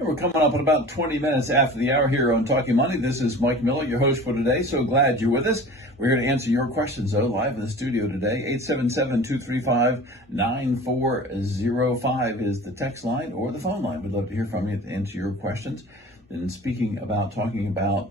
And we're coming up in about 20 minutes after the hour here on Talking Money. This is Mike Miller, your host for today. So glad you're with us. We're here to answer your questions, though, live in the studio today. 877-235-9405 is the text line or the phone line. We'd love to hear from you to answer your questions. And talking about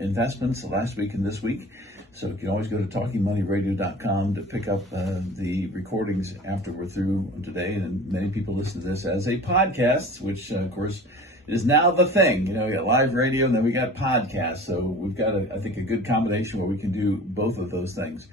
investments last week and this week. So you can always go to talkingmoneyradio.com to pick up the recordings after we're through today. And many people listen to this as a podcast, which, of course, is now the thing. You know, we got live radio and then we got podcasts. So we've got, I think, a good combination where we can do both of those things.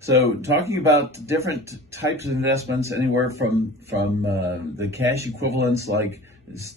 So talking about different types of investments, anywhere from the cash equivalents like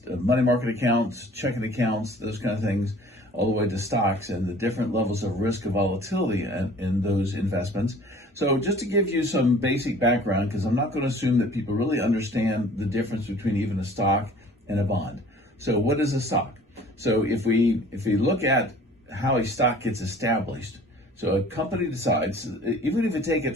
money market accounts, checking accounts, those kind of things, all the way to stocks and the different levels of risk and volatility in those investments. So just to give you some basic background, because I'm not going to assume that people really understand the difference between even a stock and a bond. So what is a stock? So if we look at how a stock gets established, so a company decides, even if you take it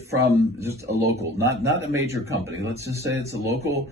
from just a local, not a major company, let's just say it's a local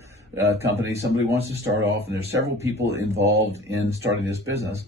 company, somebody wants to start off, and there's several people involved in starting this business,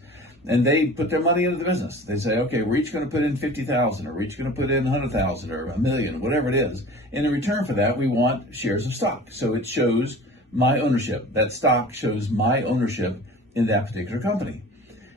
and they put their money into the business. They say, okay, we're each going to put in 50,000, or we're each going to put in 100,000, or a million, whatever it is. And in return for that, we want shares of stock. So it shows my ownership. That stock shows my ownership in that particular company.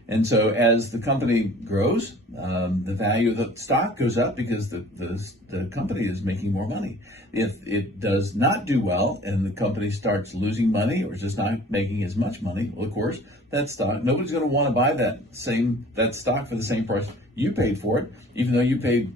And so as the company grows, the value of the stock goes up because the company is making more money. If it does not do well and the company starts losing money or just not making as much money, well, of course, that stock, nobody's going to want to buy that stock for the same price you paid for it, even though you paid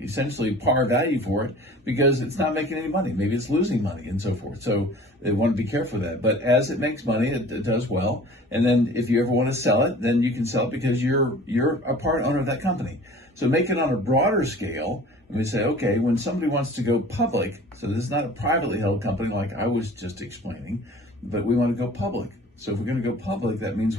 essentially par value for it, because it's not making any money. Maybe it's losing money and so forth. So they want to be careful of that. But as it makes money, it does well. And then if you ever want to sell it, then you can sell it because you're a part owner of that company. So make it on a broader scale. And we say, okay, when somebody wants to go public, so this is not a privately held company like I was just explaining, but we want to go public. So if we're going to go public, that means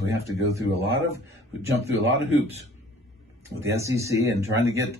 we have to jump through a lot of hoops with the SEC and trying to get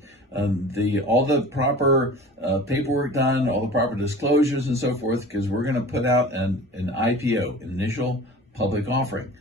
all the proper paperwork done, all the proper disclosures and so forth, because we're going to put out an IPO, an initial public offering.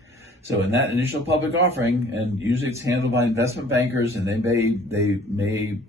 So in that initial public offering, and usually it's handled by investment bankers, and they may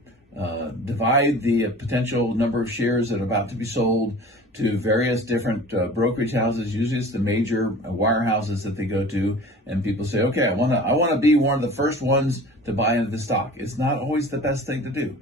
divide the potential number of shares that are about to be sold to various different brokerage houses. Usually it's the major wirehouses that they go to, and people say, okay, I want to be one of the first ones to buy into the stock. It's not always the best thing to do.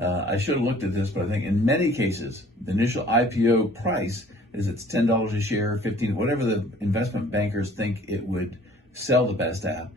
I should have looked at this, but I think in many cases, the initial IPO price is it's $10 a share, 15, whatever the investment bankers think it would sell the best at.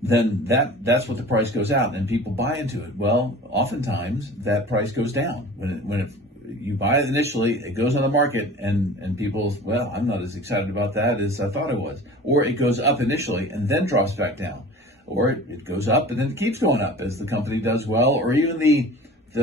Then that's what the price goes out, and people buy into it. Well, oftentimes that price goes down when you buy it initially. It goes on the market, and people, well, I'm not as excited about that as I thought it was. Or it goes up initially and then drops back down, or it goes up and then it keeps going up as the company does well, or even the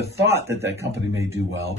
thought that company may do well,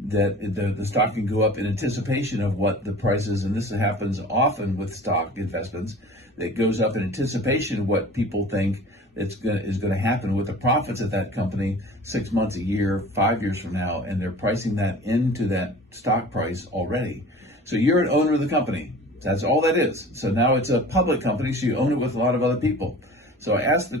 that the stock can go up in anticipation of what the price is. And this happens often with stock investments. That goes up in anticipation of what people think is going to happen with the profits of that company 6 months, a year, 5 years from now, and they're pricing that into that stock price already. So you're an owner of the company. That's all that is. So now it's a public company, so you own it with a lot of other people. So I asked the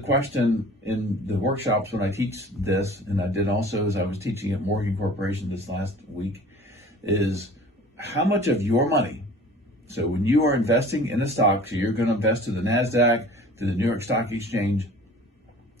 question in the workshops when I teach this, and I did also as I was teaching at Morgan Corporation this last week, is how much of your money, so when you are investing in a stock, so you're going to invest to the NASDAQ, to the New York Stock Exchange,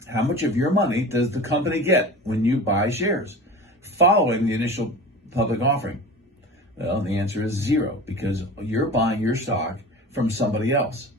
how much of your money does the company get when you buy shares following the initial public offering? Well, the answer is zero, because you're buying your stock from somebody else.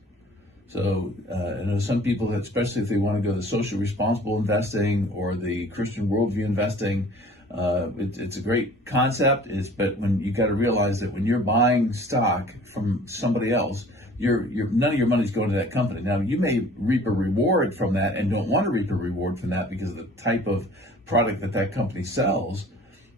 So I know some people that, especially if they want to go the social responsible investing or the Christian worldview investing, it's a great concept. But when you got to realize that when you're buying stock from somebody else, none of your money is going to that company. Now, you may reap a reward from that and don't want to reap a reward from that because of the type of product that company sells,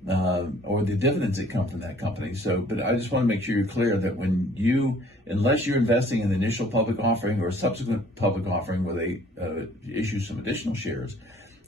or the dividends that come from that company. So, but I just want to make sure you're clear that unless you're investing in the initial public offering or subsequent public offering where they issue some additional shares,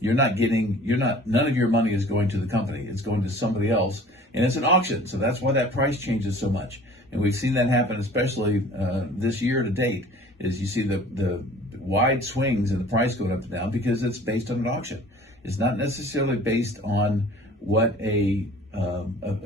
none of your money is going to the company. It's going to somebody else, and it's an auction. So that's why that price changes so much. And we've seen that happen, especially this year to date, is you see the wide swings in the price going up and down because it's based on an auction. It's not necessarily based on what a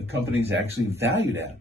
company's actually valued at.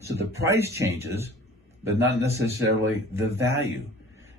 So the price changes, but not necessarily the value.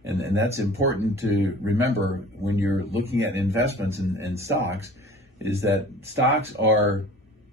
And that's important to remember when you're looking at investments in stocks, is that stocks are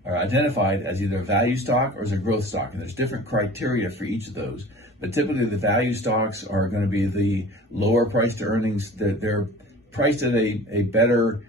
identified as either a value stock or as a growth stock. And there's different criteria for each of those. But typically the value stocks are going to be the lower price to earnings. They're priced at a better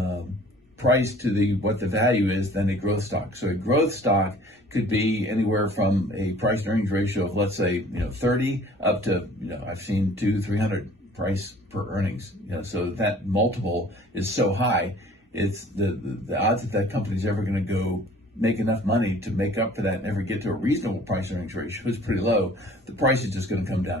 price to what the value is than a growth stock. So a growth stock could be anywhere from a price to earnings ratio of, let's say, 30 up to, I've seen 200-300 price per earnings. So that multiple is so high, it's the odds that company's ever going to go make enough money to make up for that and ever get to a reasonable price earnings ratio is pretty low. The price is just going to come down.